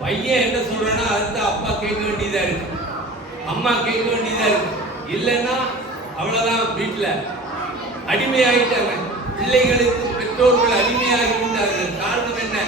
பையன் என்ன சொல்றானா அதுதான் அப்பா கேட்க வேண்டியதா இருக்கு, அம்மா கேட்க வேண்டியதா இருக்கு. இல்லைன்னா அவ்வளவுதான், வீட்டுல அடிமையாயிட்டாங்க. பிள்ளைகளுக்கு பெற்றோர்கள் அடிமையாகி விட்டார்கள். காரணம் என்ன?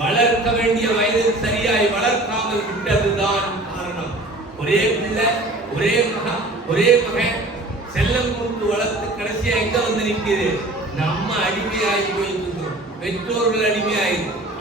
வளர்க்க வேண்டிய வயதில் சரியாய் வளர்க்காமல் விட்டதுதான் காரணம். ஒரே பிள்ளை, ஒரே மகன், ஒரே மகன் செல்லம் கொடுத்து வளர்த்து கடைசியா எங்க வந்து நிற்குது? நம்ம அடிமையாகி போயிருக்கிறோம், பெற்றோர்கள் அடிமையாகி.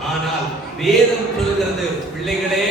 ஆனால் வேதம் சொல்கிறது, பிள்ளைகளே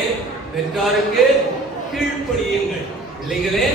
பெற்றோருக்கு கீழ்ப்படியுங்கள், பிள்ளைகளே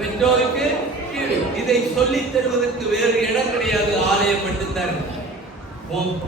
பெற்றோருக்கு கீழ். இதை சொல்லி தருவதற்கு வேறு இடம் கிடையாது, ஆலயம் மட்டும்தான்.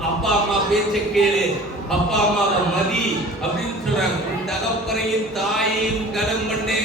அப்பா அம்மா பேச்ச கேளு, அப்பா அம்மாவை மதி அப்படின்னு சொல்றாங்க. உன் தகப்பனையும் தாயையும் கனம் பண்ணு,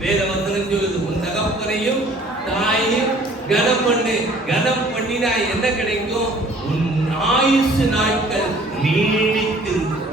வேத வசனம் சொல்லுது. உன் தகப்பனையும் தாயையும் கனம் பண்ணு. கனம் பண்ணினா என்ன கிடைக்கும்? உன் ஆயுசு நாட்கள் நீடித்திருக்கும்.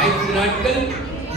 ஆயுசு நாட்கள்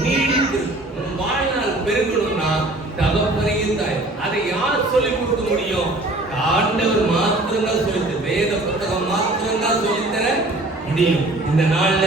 நீடித்திருக்கும். உன் வாழ்நாள் பெருகணும்னா தகப்பனையும் தாய். அதை யார் சொல்லிக் கொடுக்க முடியும்? ஆண்டவர் மாத்திரம்தான் சொல்லிட்டு, வேத புத்தகம் மாத்திரம்தான் சொல்லித்தர முடியும். இந்த நாள்ல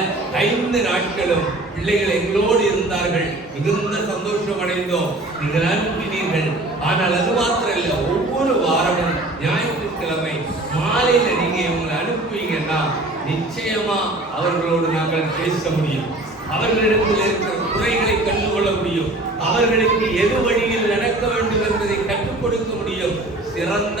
5 நாட்களும் பிள்ளைகள் எங்களோடு இருந்தார்கள், மிகுந்த சந்தோஷம் அடைந்தோம். நீங்கள் அனுப்பினீர்கள். ஆனால் அது மாத்திரம் இல்ல, ஒவ்வொரு வாரமும் ஞாயிற்றுக்கிழமை மாலையில நீங்க இவங்களை அனுப்புவீங்கன்னா நிச்சயமா அவர்களோடு நாங்கள் பேச முடியும், அவர்களிடத்தில் இருக்கிற குறைகளை கண்டுகொள்ள முடியும், அவர்களுக்கு எது வழியில் நடக்க வேண்டும் என்பதை கற்றுக் கொடுக்க முடியும், சிறந்த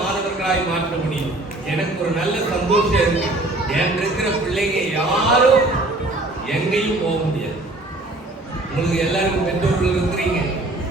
மாணவர்களாய் மாற்ற முடியும். எனக்கு ஒரு நல்ல சந்தோஷம் இருக்கு. என் இருக்கிற பிள்ளைங்க யாரும் எங்கேயும் போக முடியாது. உங்களுக்கு எல்லாருக்கும் பெற்றோர்கள் இருக்கிறீங்க.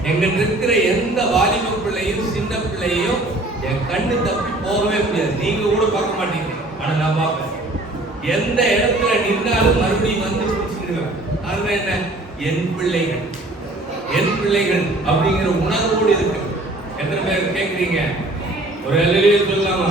எங்கிட்ட இருக்கிற எந்த வாலிப பிள்ளையும் சின்ன பிள்ளையும் என் கண்ணு தப்பி போகவே முடியாது. நீங்க கூட பார்க்க மாட்டீங்க, ஆனா நான் பார்ப்பேன். எந்த இடத்துல நின்றாலும் மறுபடியும் வந்து பிடிச்சிடுவேன். காரணம் என்ன? என் பிள்ளைகள், என் பிள்ளைகள் அப்படிங்கிற உணர்வோடு இருக்கு. எத்தனை பேர் கேட்குறீங்க? ஒரு அல்லேலூயா சொல்லலாமா?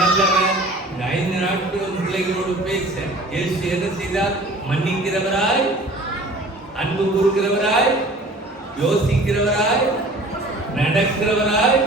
நல்லவன். இந்த 5 நாட்களும் பிள்ளைகளோடு பேச இயேசு என்ன செய்தார்? மன்னிக்கிறவராய், அன்பு கூறுகிறவராய், யோசிக்கிறவராய், நடக்கிறவராய்.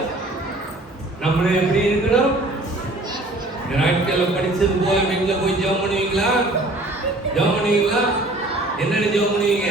நம்ம எப்படி இருக்கணும்? இந்த நாட்கள்ல படிச்சது போல வீட்டுல போய் ஜெபம் பண்ணுவீங்களா? ஜெபம் பண்ணுவீங்களா? என்னன்னு ஜெபம் பண்ணுவீங்க?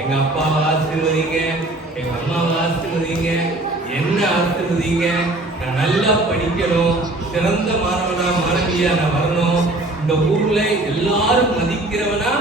எங்க அப்பாவை ஆசீர்வதிங்க, எங்க அம்மாவை ஆசீர்வதிங்க, என்ன ஆசீர்வதிங்க, நான் நல்லா படிக்கணும், சிறந்த மாணவனா மாணவியா நான் வரணும், இந்த ஊர்ல எல்லாரும் மதிக்கிறவனா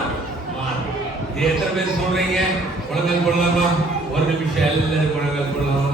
இது எத்தனை பேர் சொல்றீங்க முழங்கால் போடலாமா? ஒரு நிமிஷம் எல்லாரும் முழங்கால் போடலாமா?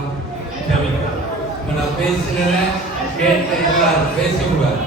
இப்ப நான் பேசுனத கேட்ட எல்லாரும் பேசக்கூடாது.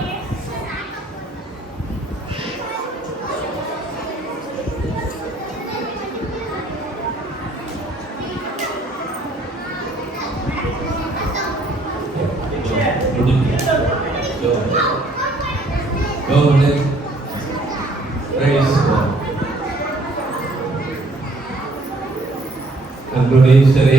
அன்புடேஸ்வரே,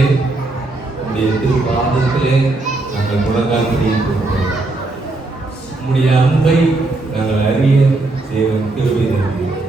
உடைய திருப்பாதத்திலே நாங்கள் முழங்கால் படியிருக்கிறோம். உம்முடைய அன்பை நாங்கள் அறிய தேவன் கிருபை தருகிறீர்.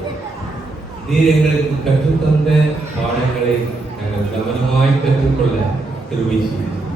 நீர் எங்களுக்கு கற்றுத்தந்த பாடங்களை நாங்கள் கவனமாய் கற்றுக்கொள்ள கிருபை செய்தீர்.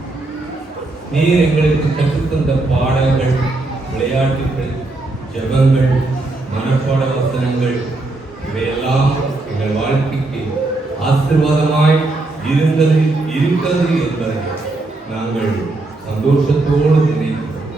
நீர் எங்களுக்கு கற்றுத்தந்த பாடங்கள், விளையாட்டுகள், ஜெபங்கள், மனப்பாட வசனங்கள் இவையெல்லாம் எங்கள் வாழ்க்கைக்கு ஆசீர்வாதமாய் இருக்கிறது என்பதை நாங்கள் சந்தோஷத்தோடு நினைக்கிறோம்.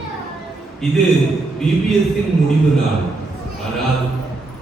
இது பிபிஎஸ்ஸின் முடிவு நாள், ஆனால்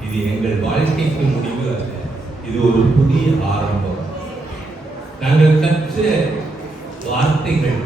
இது எங்கள் வாழ்க்கைக்கு முடிவு அல்ல. இது ஒரு புதிய ஆரம்பம். நாங்கள் கற்ற வார்த்தைகள்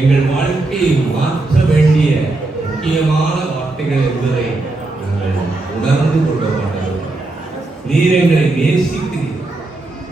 எங்கள் வாழ்க்கையை மாற்ற வேண்டிய முக்கியமான வார்த்தைகள் என்பதை நாங்கள் உணர்ந்து கொள்ள மாட்டோம். நீர் எங்களை நேசிக்கிறீர்.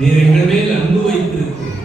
நீர் எங்கள் மேல் அன்பு வைத்திருக்கிறீர்.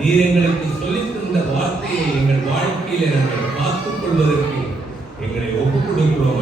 நீர் எங்களுக்கு சொல்லித் தந்த வார்த்தையை எங்கள் வாழ்க்கையில நாங்கள் காத்துக் கொள்வதற்கு எங்களை ஒப்புக் கொடுக்கிறோம்.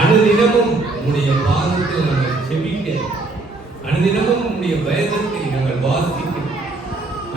அனுதினமும் உன்னுடைய பாதத்தில் நாங்கள் செபிக்க, அனுதினமும் உன்னுடைய வேதத்தை நாங்கள் வாசிக்க,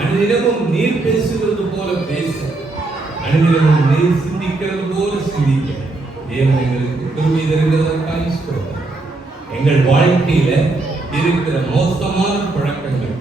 அனுதினமும் நீர் பேசுகிறது போல பேச, அனுதினமும் நீர் சிந்திக்கிறது போல சிந்திக்க தேவன் எங்களுக்கு கிருபை தருகிறதற்காக ஸ்தோத்திரம். எங்கள் வாழ்க்கையில இருக்கிற மோசமான பழக்கங்கள்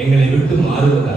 எங்களை விட்டு மாறுவதா,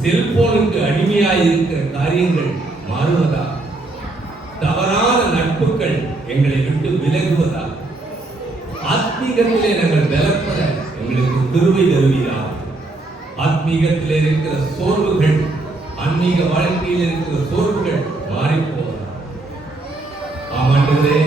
செல்போனுக்கு அடிமையாய் இருக்கிற காரியங்கள் மாறுவதா, தவறான நட்புகள் எங்களை விட்டு விலகுவதா, ஆத்மீகத்திலே நாங்கள் பலப்பட எங்களுக்கு கிருபை தருவீரா. ஆத்மீகத்தில் இருக்கிற சோர்வுகள், ஆன்மீக வாழ்க்கையில் இருக்கிற சோர்வுகள் மாறி போவதா. ஆமாண்டவரே,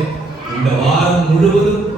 இந்த வாரம் முழுவதும்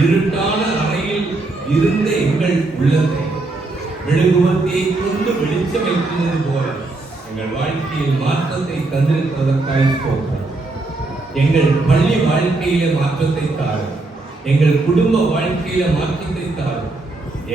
இருட்டான அறையில் இருந்த எங்கள் உள்ளத்தை மெழுகுவர்த்தியை கொண்டு வெளிச்சம் வைக்கிறது போல எங்கள் வாழ்க்கையில் மாற்றத்தை தந்திருக்கிறதற்காக ஸ்தோத்திரம். எங்கள் பள்ளி வாழ்க்கையில மாற்றத்தை தாரும், எங்கள் குடும்ப வாழ்க்கையில மாற்றத்தை தாரும்,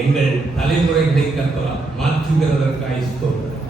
எங்கள் தலைமுறைகளை கற்றலாம் மாற்றுகிறதற்காக ஸ்தோத்திரம்.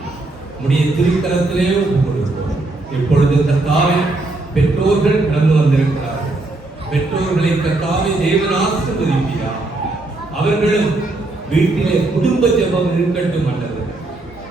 உம்முடைய திருக்கரத்திலே ஒப்புக் கொடுக்கிறோம். இப்பொழுது கர்த்தாவே, பெற்றோர்கள் கடந்து வந்திருக்கிறார்கள். பெற்றோர்களை கர்த்தாவே தேவன் ஆசீர்வதிப்பார். அவர்களும் வீட்டிலே குடும்ப ஜெபம் இருக்கட்டும் ஆண்டவரே.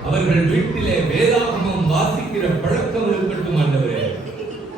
அவர்கள் வீட்டிலே வேதாகமம் வாசிக்கிற பழக்கம் இருக்கட்டும் ஆண்டவரே.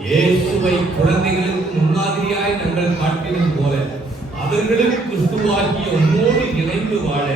இயேசுவை குழந்தைகளுக்கு முன்மாதிரியாய் நாங்கள் காட்டினது போல அவர்களும் கிறிஸ்துவாகிய உம்மோடு இணைந்து வாழ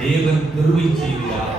தேவன் கிருபை செய்கிறார்.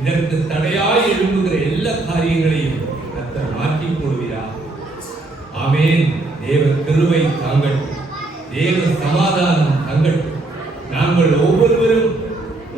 இதற்கு தடையாய் எழும்புகிற எல்லா காரியங்களையும் கர்த்தர் மாற்றி போடுகிறார். ஆமென். தேவ கிருபை தாங்கட்டும், தேவ சமாதானம் தங்கட்டும். நாங்கள் ஒவ்வொருவரும்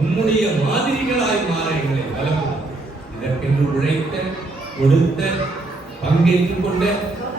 உம்முடைய மாதிரிகளாய் மாற எங்களை வளர்ப்போம். இதற்கென்று உழைத்த, கொடுத்த, பங்கேற்றுக் கொண்ட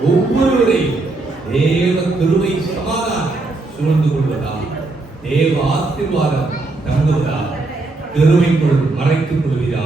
ஒவ்வொருவரையும் தேவ கிருபை சமாதானம் சூழ்ந்து கொள்வதா, தேவ ஆசீர்வாதம் தங்குவதா, கிருபைக்குள் மறைத்துக் கொள்வதா.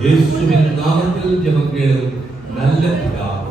இயேசுவின் நாமத்தில் ஜெபம் கேளும் நல்ல பிதாவே.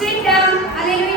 Sit down. Hallelujah.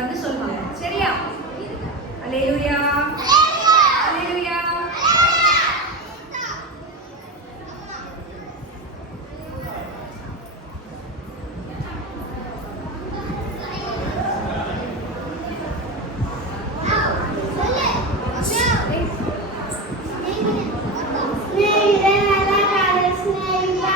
வந்து சொல்லுவாங்க. சரியா? அல்லேலூயா, அல்லேலூயா.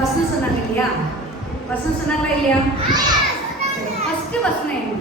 வசனம் சொன்னாங்க இல்லையா? வசனம் சொன்னாங்களா இல்லையா? ஃபர்ஸ்ட் வசனம் என்ன?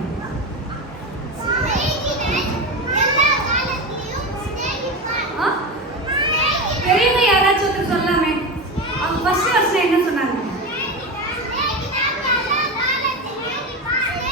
பெரியவங்க யாராச்சும் ஒருத்தர் சொல்லலாமே. அவங்க ஃபர்ஸ்ட் வசனம் என்ன சொன்னாங்க?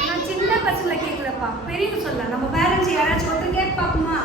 நான் சின்ன பசங்களை கேட்கலப்பா, பெரியவங்க சொல்லலாம். நம்ம பேரண்ட்ஸ் யாராச்சும் ஒருத்தர் கேட்டு பார்ப்போமா?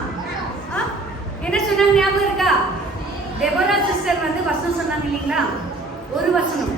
என்ன சொன்னாங்க ஞாபகம் இருக்கா? டெபோரா சிஸ்டர் வந்து வசனம் சொன்னாங்க இல்லைங்களா? ஒரு வசனம்.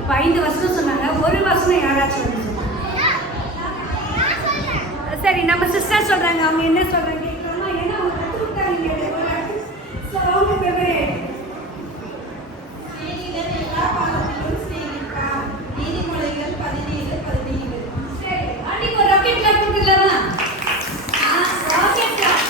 இப்போ 5 வசனம் சொன்னாங்க. ஒரு வசனம் யாராச்சும் வந்து சொன்னாங்க. சரி, நம்ம சிஸ்டர் சொல்றாங்க. அவங்க என்ன சொல்றாங்க கேட்கலாமா? ஏன்னா அவங்க கற்று கொடுத்தாங்க. ஸோ அவங்க ஃபேவரேட் நீதிமொழிகள் 17:17. சரி, அன்னைக்கு ஒரு ராக்கெட் கிளாப் கொடுக்கலாமா? Rocket clap,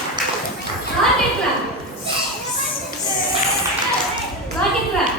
rocket clap, rocket clap.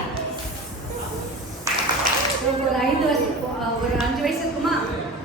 ஒரு 5 வயசு, ஒரு 5 வயசு இருக்குமா?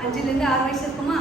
5லேருந்து 6 வயசு இருக்குமா?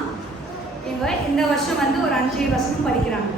இவங்க இந்த வருஷம் வந்து ஒரு 5 வசனம் படிக்கிறாங்க.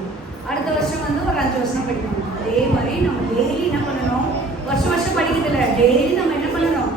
அடுத்த வருஷம் வந்து ஒரு 5 வசனம் படிக்கணும். அதே மாதிரி நம்ம டெய்லி என்ன பண்ணணும்? வருஷம் படிக்கிறதில்ல, டெய்லி நம்ம என்ன பண்ணணும்?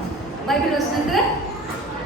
பைபிள் வசனத்தை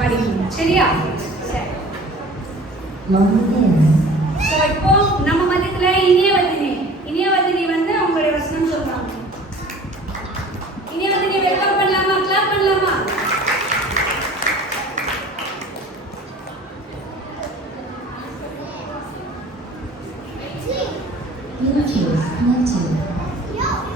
படிக்கணும். சரியா? சரி. ஸோ இப்போ நம்ம மதத்தில் இனியவதினி வந்து அவங்களுடைய வசனம் சொல்றாங்க. இனியவதினி வெல்கம் பண்ணலாமா? கிளாப் பண்ணலாமா?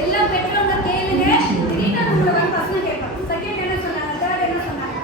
எல்லாம் பெற்றவங்க கேளுங்க. திடீர்னு உங்களை வந்து பசங்க கேட்பாங்க. செகண்ட் என்ன சொன்னாங்க? தேர்ட் என்ன சொன்னாங்க?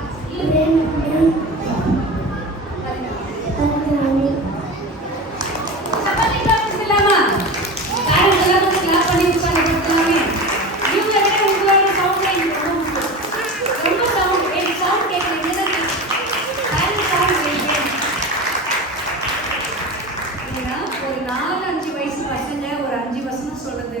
4-5 வயசு பசங்க ஒரு 5 வசனம் சொல்றது,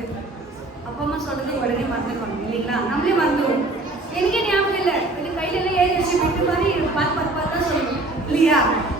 அப்பா அம்மா சொல்றது உடனே மறந்துடுவாங்க இல்லைங்களா? நம்மளே மறந்துடுவோம். எனக்கே ஞாபகம் இல்லை, இது கையிலெல்லாம் ஏறி வச்சு விட்டு மாதிரி பார்த்து தான் சொல்லணும் இல்லையா?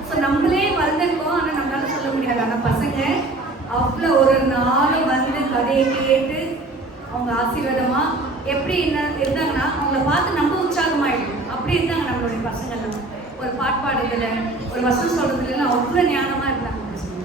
ஸோ நம்மளே வளர்ந்துருக்கோம், ஆனால் நம்மளால சொல்ல முடியாது. ஆனால் பசங்க அவ்வளோ ஒரு நாளும் வந்து கதையை கேட்டு அவங்க ஆசீர்வாதமா எப்படி இருந்தாங்கன்னா அவங்கள பார்த்து நம்ம உற்சாகமாயிடும். அப்படி இருந்தாங்க நம்மளுடைய பசங்கள்லாம். ஒரு பாட்டு பாடுறதுல, ஒரு வசனம் சொல்றதுல அவ்வளோ ஞானமா இருந்தாங்க பசங்க.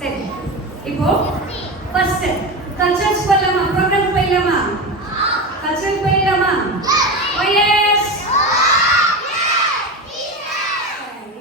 சரி, இப்போ ஃபர்ஸ்ட் கல்ச்சர்ஸ் போயிடலாமா? ப்ரோக்ராம் போயிடலாமா? கல்ச்சர் போயிடலாமா?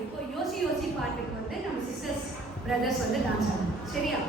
இப்போ யோசி பாட்டுக்கு வந்து நம்ம சிஸ்டர்ஸ் பிரதர்ஸ் வந்து டான்ஸ் ஆடணும். சரியா?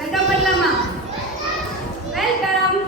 வெல்கம் பண்ணலாமா? Welcome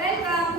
welcome.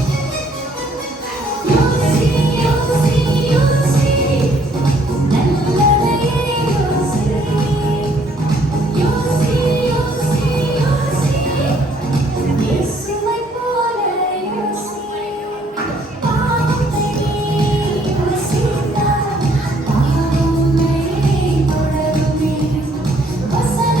வசன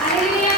ஹalleluya.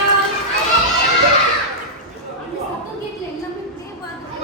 அந்த சத்தம் கேட்கல எல்லாமே இப்படியே பார்த்துட்டு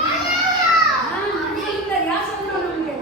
நிறைய இல்ல யார் சொல்றோம் நமக்கு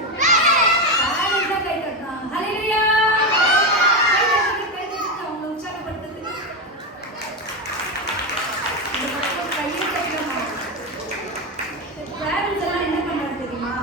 ஹalleluya கை தட்டலாம் ஹalleluya கை தட்டி அவங்க உற்சாகப்படுத்துறதுக்கு இந்த பக்கம் கையை தட்டலாம். பேரண்ட்ஸ் எல்லாம் என்ன பண்ணாரு தெரியுமா?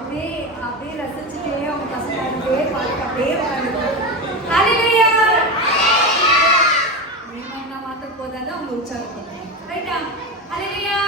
அப்படியே அப்படியே ரசிச்சுட்டே அவங்க பசங்க அப்படியே பார்த்து அப்படியே ஹalleluya நீங்க மாத்த போதாது அவங்க உற்சாகப்படுத்துறாங்க. ரைட்டா? ஹalleluya.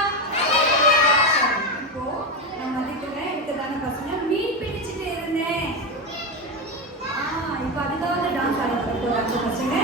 இப்போ நம்ம மதிக்கல இருக்கதான பசங்க மீன் பிடிச்சிட்டு இருந்தேன். இப்போ அதுக்காக டான்ஸ் ஆட போறாங்க பசங்க.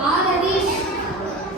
Harish,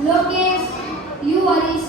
Lokesh, you Harish.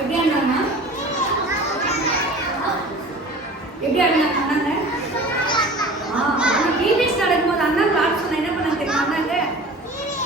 எப்படி ஆனாங்க? எப்படி ஆனாங்க அண்ணாங்க? ஈவென்ட்ஸ் நடக்கும்போது அண்ணா கிளாஸ் சொன்ன என்ன பண்ணாங்க தெரியுமா? அண்ணாங்க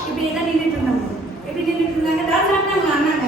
இப்படி தான் நின்றுட்டு இருந்தாங்க. எப்படி நின்றுட்டு இருந்தாங்க? டான்ஸ் ஆடினாங்க அண்ணாங்க.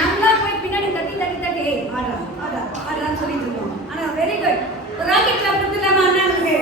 நம்மளா போய் பின்னாடி தட்டி தட்டி தட்டி ஏய் ஆடா ஆடா ஆடான்னு சொல்லிட்டு இருக்கோம். ஆனா வெரி குட். ஒரு ராக்கெட் கிளப் கொடுத்துலாமா அண்ணாங்களுக்கு?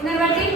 இன்னொரு வாட்டி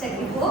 சரி. இப்போ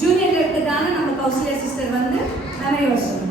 ஜூனியர்ல இருக்கிறதான நம்ம கௌசல்யா சிஸ்டர் வந்து நிறைய வருஷம்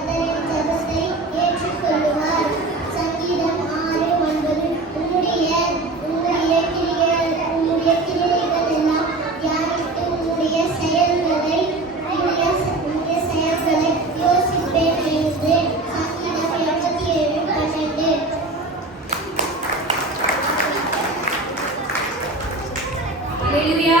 ஹalleluya.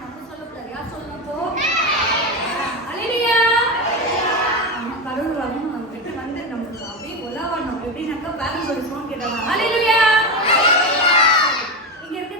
நம்ம சொல்லக்கூடாது. யார் சொல்லணும் இப்போ? ஹalleluya. கடவுள் வரணும் நம்ம கிட்ட வந்து நமக்கு அப்படியே உலாவணும். எப்படின்னாக்கா பேரண்ட்ஸோட சாங் கேட்டாங்க ஹalleluya. இங்க இருக்க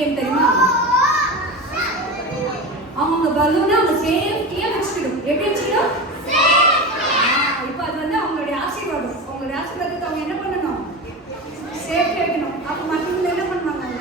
கேம் தெரியுமா? அவங்க பலூனை அவங்க சேஃப்டியா வச்சுக்கணும். எப்படி வச்சுக்கணும்? இப்போ அது வந்து அவங்களுடைய ஆசீர்வாதம். அவங்களுடைய ஆசீர்வாதத்தை அவங்க என்ன பண்ணணும்? சேஃப்டியா வைக்கணும். அப்போ மற்றவங்க என்ன பண்ணுவாங்க?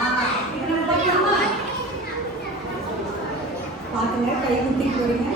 அவங்க இப்போ நம்ம பார்க்கலாமா? பார்த்துங்க, கை குத்தி போறீங்க.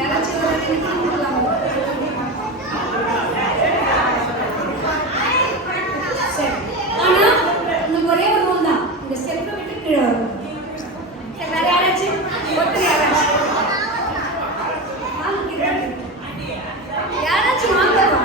யாராச்சும் ஒரு கொடுக்கலாமா? சரி, ஆனா உங்களுக்கு ஒரே ஒரு ரூல் தான், இந்த ஸ்டெப்பை விட்டு கீழே வரும். வேற யாராச்சும் ஒருத்தர் யாராச்சும் வாங்கவா?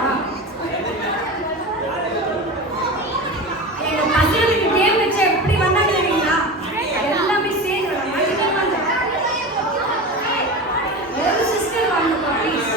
எங்க பசங்களுக்கு கேம் வச்சு எப்படி வந்தாங்க தெரியுங்களா? எல்லாமே சேர்ந்து ஒரு சிஸ்டர் வாங்கப்பா ப்ளீஸ்.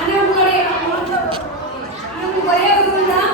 ஆனா உங்களுக்கு ஒரே ஒரு ரூல் தான்,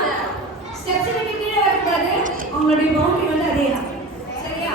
ஸ்டெப்ஸ் விட்டு கீழே வரக்கூடாது. அவங்களுடைய பவுண்டரி வந்து அதே தான். சரியா?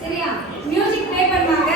சரியா? மியூசிக் ப்ளே பண்ணாங்க.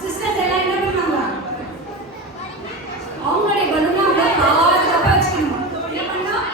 சிஸ்டர்ஸ் எல்லாம் என்ன பண்ணாங்க? அவங்களுடைய பலூனை அவங்க பாதுகாப்பாக வச்சுக்கணும். என்ன பண்ணணும்?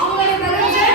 அவங்களுடைய பலூனை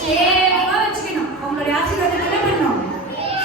சேஃபாக வச்சுக்கணும். அவங்களுடைய ஆசீர்வாதத்தை என்ன பண்ணணும்?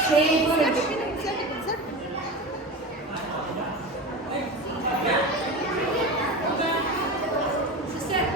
சேஃபாக வச்சுக்கணும். சிஸ்டர்,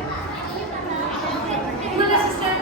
உங்களோட சிஸ்டர்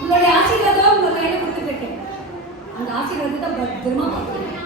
உங்களுடைய ஆசீர்வாதம் உங்க கையில கொடுத்துருக்கேன். அந்த ஆசீர்வாதத்தை பத்திரமா பார்த்துக்கணும்.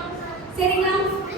சரிங்களா?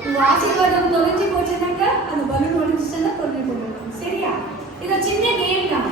உங்க ஆசீர்வாதம் தொலைஞ்சு போச்சுன்னாக்க அந்த பலூன் ஒடிஞ்சிச்சுன்னா தொலைஞ்சு போட்டுருக்கோம். சரியா? இது ஒரு சின்ன கேம் தான்.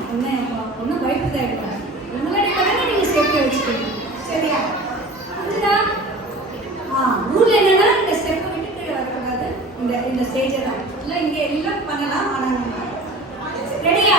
ஒன்றும் பயப்படுதா இருக்காது. உங்களுடைய கடனை நீங்க சேஃப்டியா வச்சுக்கணும். சரியா? புரியுதா? ரூல் என்னன்னா இந்த ஸ்டெப்பை விட்டு கீழே வரக்கூடாது. இந்த ஸ்டேஜை தான் இல்லை, இங்கே எல்லாம் பண்ணலாம். ஆனால் ரெடியா?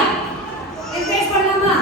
என்கரேஜ் பண்ணலாமா?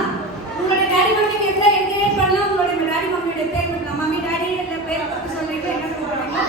உங்களுடைய டாடி மம்மி எல்லாம் என்கரேஜ் பண்ணலாம். உங்களுடைய டாடி மம்மியோட பேர் பண்ணலாம். மம்மி டாடி இல்லை பேர் கொடுத்து சொல்றீங்க. என்ன பண்ணுறீங்களா?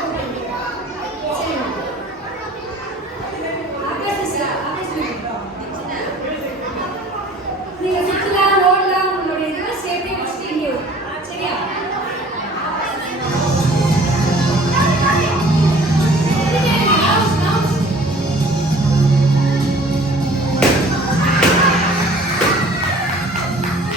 சரி, நீங்க சுற்றலாம், ஓடலாம். உங்களுடைய இதெல்லாம் சேஃப்டியா வச்சுட்டு இங்கே சரியா?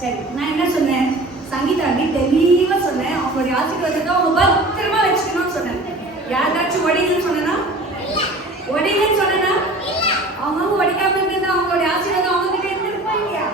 சரி, நான் என்ன சொன்னேன்? சங்கீதாண்டி தெளிவா சொன்னேன். அவங்களுடைய ஆசீர்வாதத்தை அவங்க பத்திரமா வச்சுக்கணும்னு சொன்னேன். யாராச்சும் ஒடிங்கன்னு சொன்னா? ஒடிங்கன்னு சொன்னா அவங்க ஒடிக்காம இருந்தா அவங்களுடைய ஆசீர்வாதம் அவங்க கிட்ட இருந்திருப்பா இல்லையா?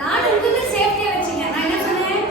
நான் உங்களுக்கு சேஃப்டியா வச்சுங்க. நான் என்ன சொன்னேன்?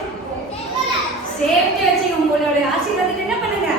சேஃப்டியா வச்சுங்க. உங்களுடைய ஆசீர்வாதத்தை என்ன பண்ணுங்க?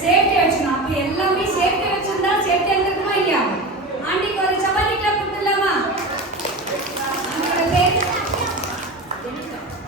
சேஃப்டியா வச்சுக்கணும். அப்ப எல்லாமே சேஃப்டியா வச்சிருந்தா சேஃப்டியா இருந்திருக்குமா இல்லையா? ஆண்டிக்கு ஒரு சப்பாத்தி கிளாப் கொடுத்துடலாமா?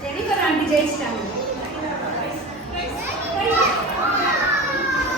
ஜெனிஃபர் ஆண்டி ஜெயிச்சிட்டாங்க.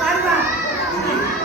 பாருப்பா,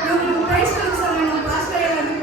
இவங்களுக்கு பிரைஸ் கொடுக்க சொல்லணும். பாஸ்டரையா வந்து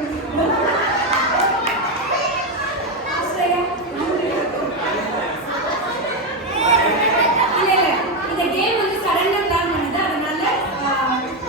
பாஸ்டரையா இல்லை இல்லை, இந்த கேம் வந்து சடனாக பிளான் பண்ணுது. அதனால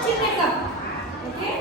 சின்ன கப். ஓகே,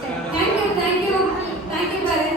சரி. தேங்க்யூ தேங்க்யூ தேங்க்யூ பாரு.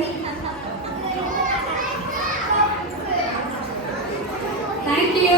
தேங்க்யூ.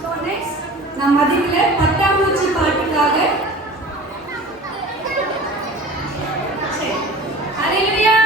ஸோ நெக்ஸ்ட் நான் மதியில் பட்டாம்பூச்சி பாட்டுக்காக சரி. ஹல்லேலூயா.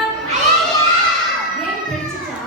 கேம் பிடிச்சிச்சா?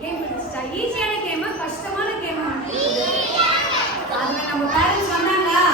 கேம் பிடிச்சிச்சா? ஈஸியான கேமா கஷ்டமான கேமா? அதில் நம்ம பேரண்ட்ஸ் வந்தாங்களா?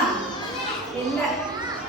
இல்லை.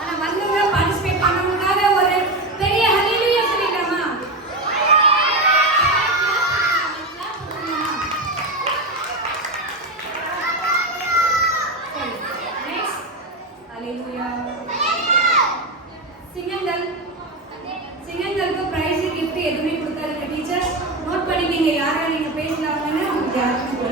ஆனால் வந்தவங்க பார்ட்டிசிபேட் பண்ணவங்களுக்காக ஒரு பெரிய ஹல்லேலூயா சொல்லிடலாமா? ஹல்லேலூயா. சிங்கங்கள் சிங்கங்களுக்கு பிரைஸ்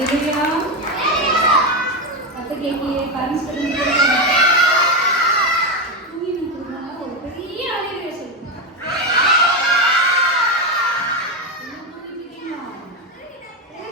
ஹalleluya. அப்ப கேக்கியே பேரண்ட்ஸ் கிட்ட ஒரு பெரிய ஹalleluya சொல்லுங்க.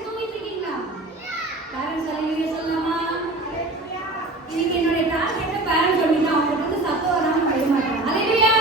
தூங்கிட்டு இருக்கீங்களா? பேரண்ட்ஸ் ஹalleluya சொல்லலாமா? இன்னைக்கு என்னோட டார்கெட் பேரண்ட்ஸ் சொல்லிட்டு அவங்க வந்து சத்தம் வராம படிக்க மாட்டாங்க. ஹalleluya.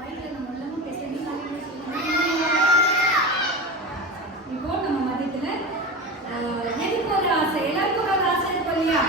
மைக்ல நம்ம எல்லாரும் பேசுறீங்க ஹalleluya சொல்லுங்க. இப்போ நம்ம மத்தியத்துல எனக்கு ஒரு ஆசை, எல்லாருக்கும் ஒரு ஆசை இருக்கும் இல்லையா?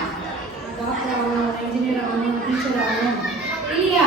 டாக்டர் ஆகணும், இன்ஜினியர் ஆகணும், டீச்சர் ஆகணும் இல்லையா?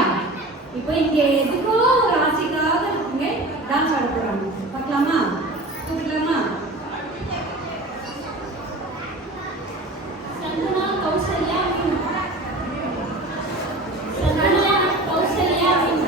இப்போ இங்க எதுக்கோ ஒரு ஆசைக்காக இங்க டான்ஸ் ஆட போறாங்க. பார்க்கலாமா? கூப்பிடலாமா? சந்தனா கௌசல்யா மீனு. சந்தனா கௌசல்யா மீனு.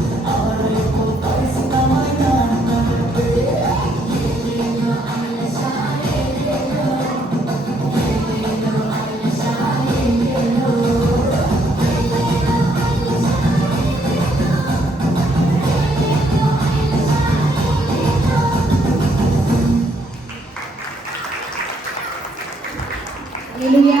ஹalleluya.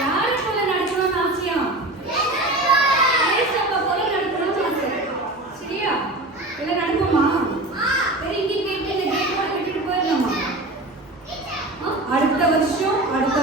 யாரை போல நடக்கணும்னு ஆசையா? ஏசப்பா போல நடக்கணும்னு ஆசை. சரியா? எல்லாம் நடக்குமா? சரி, இங்க கேட்டு இந்த கேட் போல விட்டுட்டு போயிடலாமா? அடுத்த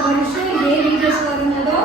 வருஷம் இதே வீடியோஸ் வரும்போதோ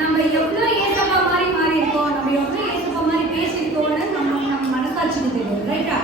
நம்ம எவ்வளோ ஏசப்பா மாதிரி மாறி இருக்கோம், நம்ம எவ்வளோ ஏசப்பா மாதிரி பேசியிருக்கோம்னு நம்ம மனசாட்சிக்கு தெரியும். ரைட்டா?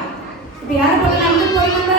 இப்போ யாரை போல நடந்து போய் நம்ம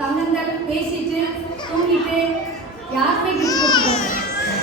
தங்கங்கள் பேசிட்டு தூங்கிட்டு யாருமே கிஃப்ட் கொடுத்துருக்காங்க.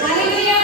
ஹalleluya.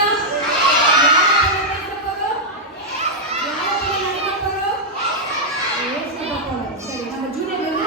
சரி, நம்ம ஜூனியர்ல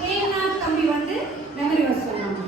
கேனாத் தம்பி வந்து மெமரி வர்ஸ் சொன்னாங்க.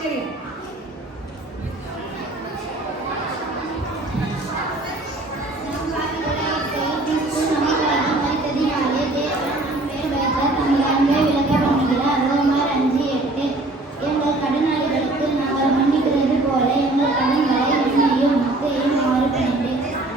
சரி, எங்கள் கடனாளிகளுக்கு நாங்கள் மன்னிக்கிறது போல எங்கள் கடன்களை உண்மையும் மத்தையும் மாறுபடுத்து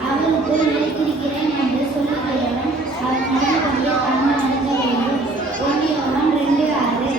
அவருக்கு நிலைத்திருக்கிறேன் என்று சொல்லுகிறவன் அவன் நடந்தபடியே தானும் நடக்க வேண்டும். 1 யோவான் 2:6.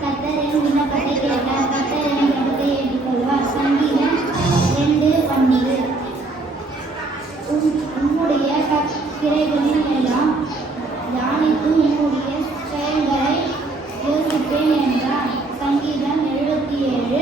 கர்த்தர் என் விண்ணப்பத்தை கேட்டார், கர்த்தர் என் ஜெபத்தை ஏற்றுக்கொள்வார். சங்கீதம் 2:12. உம்முடைய கிரைகளில் எல்லாம் தியானித்து உம்முடைய செயல்களை யோசிப்பேன் என்றார். சங்கீதம் 77:12.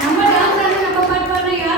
நம்ம டான்ஸ் நம்ம பாட்டு பாடுறோம்.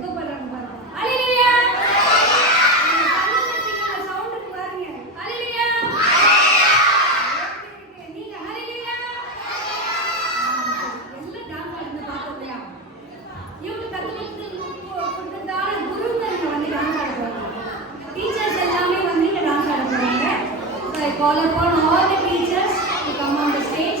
Call upon all the teachers to come on the stage.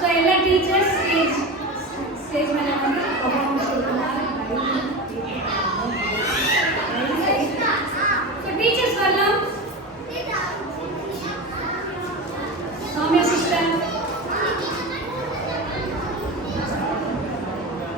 So, all teachers stage மேல வந்து performance கொடுக்கணும். So, teachers வரலாம். Soumya sister.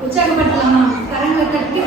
உற்சாகப்படுத்தலாமா? கரங்களை தட்டி